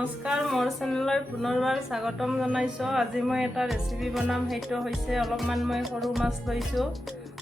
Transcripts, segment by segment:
নমস্কাৰ, মোৰ চেনেললৈ পুনৰবাৰ স্বাগতম জনাইছোঁ। আজি মই এটা ৰেচিপি বনাম, সেইটো হৈছে অলপমান মই সৰু মাছ লৈছোঁ,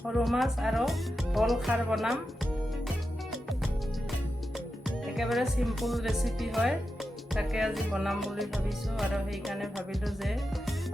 সৰু মাছ আৰু ভোল খাৰ বনাম। একেবাৰে চিম্পুল ৰেচিপি হয়, তাকে আজি বনাম বুলি ভাবিছোঁ আৰু সেইকাৰণে ভাবিলোঁ যে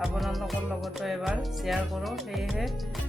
আপোনালোকৰ লগতো এবাৰ শ্বেয়াৰ কৰোঁ, সেয়েহে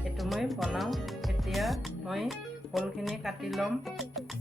এইটো মই বনাওঁ। এতিয়া মই ভোলখিনি কাটি ল'ম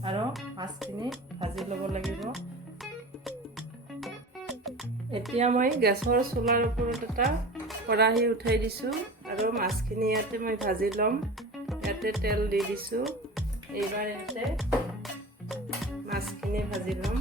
আৰু মাছখিনি ভাজি ল'ব লাগিব। এতিয়া মই গেছৰ চুলাৰ ওপৰত এটা কেৰাহী উঠাই দিছোঁ আৰু মাছখিনি ইয়াতে মই ভাজি ল'ম। ইয়াতে তেল দি দিছোঁ। এইবাৰ ইয়াতে মাছখিনি ভাজি ল'ম।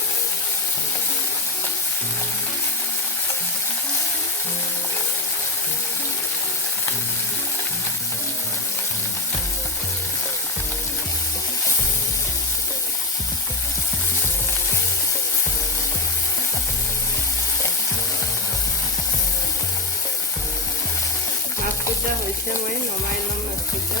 মাছকেইটা হৈছে, মই নমাই ল'ম মাছকেইটা।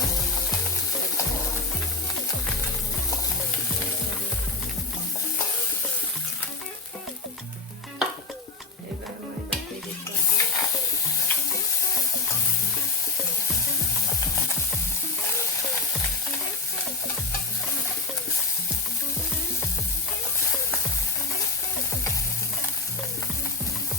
এইবাৰ মই বাতি দিছোঁ।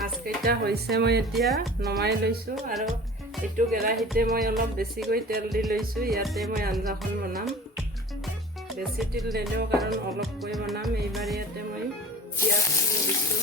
মাছকেইটা হৈছে, মই এতিয়া নমাই লৈছোঁ আৰু এইটো কেৰাহীতে মই অলপ বেছিকৈ তেল দি লৈছোঁ। ইয়াতে মই আঞ্জাখন বনাম, বেছি তেল নিদিওঁ কাৰণ অলপকৈ বনাম। এইবাৰ ইয়াতে মই পিঁয়াজখিনি দিছোঁ,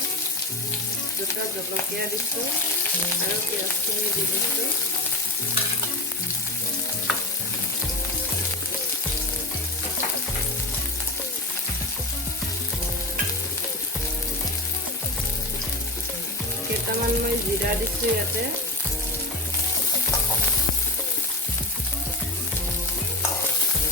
দুটা জলকীয়া দিছোঁ আৰু পিঁয়াজখিনি দি দিছোঁ। কেইটামান মই জিৰা দিছোঁ ইয়াতে।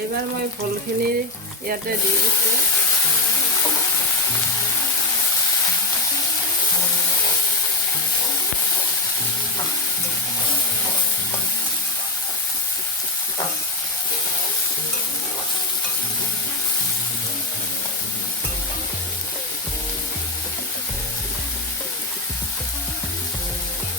এইবাৰ মই ভোলখিনি ইয়াতে দি দিছোঁ।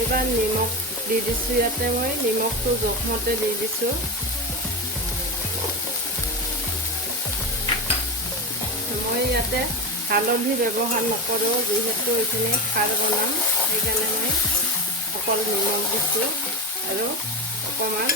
এইবাৰ নিমখ দি দিছোঁ ইয়াতে, মই নিমখটো জোখমতে দি দিছোঁ। মই ইয়াতে হালধি ব্যৱহাৰ নকৰোঁ, যিহেতু এইখিনি খাৰ বনাম, সেইকাৰণে মই অকল নিমখ দিছোঁ আৰু অকণমান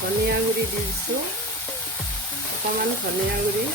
ধনিয়া গুড়ি দি দিছোঁ, অকণমান ধনিয়া গুড়ি।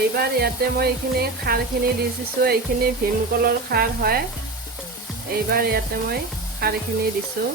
এইবাৰ ইয়াতে মই এইখিনি খাৰখিনি দি দিছোঁ, এইখিনি ভীমকলৰ খাৰ হয়। এইবাৰ ইয়াতে মই খাৰখিনি দিছোঁ।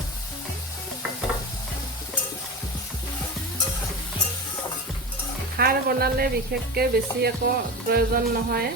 খাৰ বনালে বিশেষকৈ বেছি একো প্ৰয়োজন নহয়,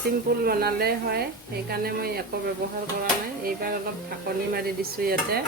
চিম্পুল বনালে হয়, সেইকাৰণে মই একো ব্যৱহাৰ কৰা নাই। এইবাৰ অলপ ঢাকনি মাৰি দিছোঁ ইয়াতে।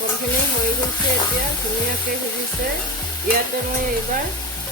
ভোলখিনি হৈ গৈছে, এতিয়া ধুনীয়াকৈ সিজিছে। ইয়াতে মই এইবাৰ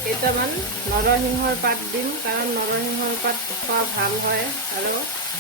কেইটামান নৰসিংহৰ পাত দিম, কাৰণ নৰসিংহৰ পাত খোৱা ভাল হয় আৰু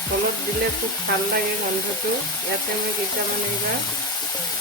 ভোলত দিলে খুব ভাল লাগে গন্ধটো। ইয়াতে মই কেইটামান এইবাৰ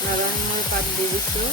নৰসিংহৰ পাত দি দিছোঁ।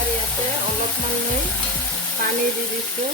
এইবাৰ ইয়াতে অলপমান মই পানী দি দিছোঁ,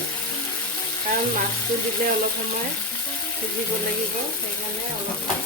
কাৰণ মাছটো দিলে অলপ সময় সিজিব লাগিব, সেইকাৰণে অলপমান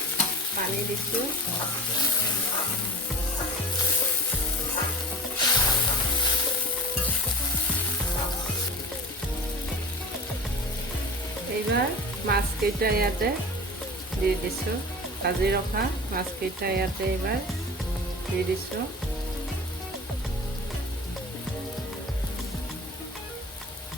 পানী দিছোঁ। এইবাৰ মাছকেইটা ইয়াতে দি দিছোঁ, ভাজি ৰখা মাছকেইটা ইয়াতে এইবাৰ দি দিছোঁ।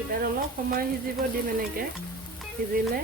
এইবাৰ অলপ সময় সিজিব দিম, এনেকৈ সিজিলে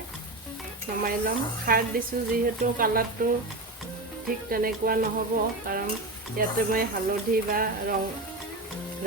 নমাই ল'ম। খাৰ দিছোঁ যিহেতু কালাৰটো ঠিক তেনেকুৱা নহ'ব, কাৰণ ইয়াতে মই হালধি বা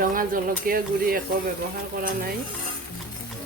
ৰঙা জলকীয়া গুড়ি একো ব্যৱহাৰ কৰা নাই,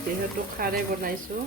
যিহেতু খাৰে বনাইছোঁ।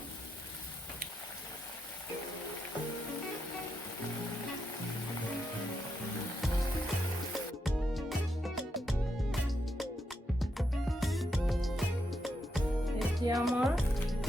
এতিয়া মোৰ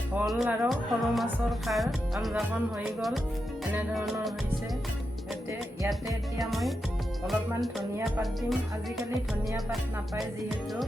ভোল আৰু সৰু মাছৰ খাৰ আঞ্জাখন হৈ গ'ল, এনেধৰণৰ হৈছে। ইয়াতে এতিয়া মই অলপমান ধনিয়া পাত দিম। আজিকালি ধনিয়া পাত নাপায়, যিহেতু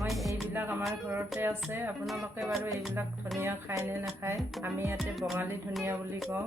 মই এইবিলাক আমাৰ ঘৰতে আছে। আপোনালোকে বাৰু এইবিলাক ধনিয়া খায় নে নাখায়? আমি ইয়াতে বঙালী ধনিয়া বুলি কওঁ।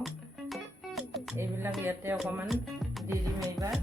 এইবিলাক ইয়াতে অকণমান দি দিম এইবাৰ।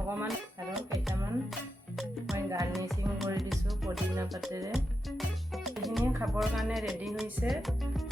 অকণমান আৰু কেইটামান মই গাৰ্নিচিং কৰি দিছোঁ পদিনা পাতেৰে। এইখিনি খাবৰ কাৰণে ৰেডি হৈছে।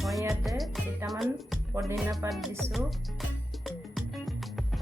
মই ইয়াতে কেইটামান পদিনা পাত দিছোঁ।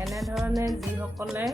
এনেধৰণে যিসকলে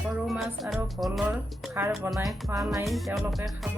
সৰু মাছ আৰু ভোলৰ খাৰ বনাই খোৱা নাই তেওঁলোকে খাব,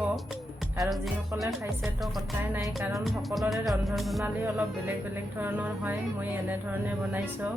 আৰু যিসকলে খাইছেতো কথাই নাই, কাৰণ সকলোৰে ৰন্ধন প্ৰণালী অলপ বেলেগ বেলেগ ধৰণৰ হয়। মই এনেধৰণে বনাইছোঁ,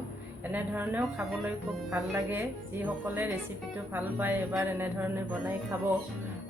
এনেধৰণেও খাবলৈ খুব ভাল লাগে। যিসকলে ৰেচিপিটো ভাল পায় এবাৰ এনেধৰণে বনাই খাব,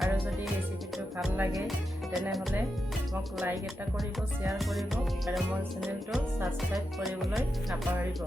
আৰু যদি ৰেচিপিটো ভাল লাগে তেনেহ'লে মোক লাইক এটা কৰিব, শ্বেয়াৰ কৰিব, আৰু মোৰ চেনেলটো ছাবস্ক্ৰাইব কৰিবলৈ নাপাহৰিব।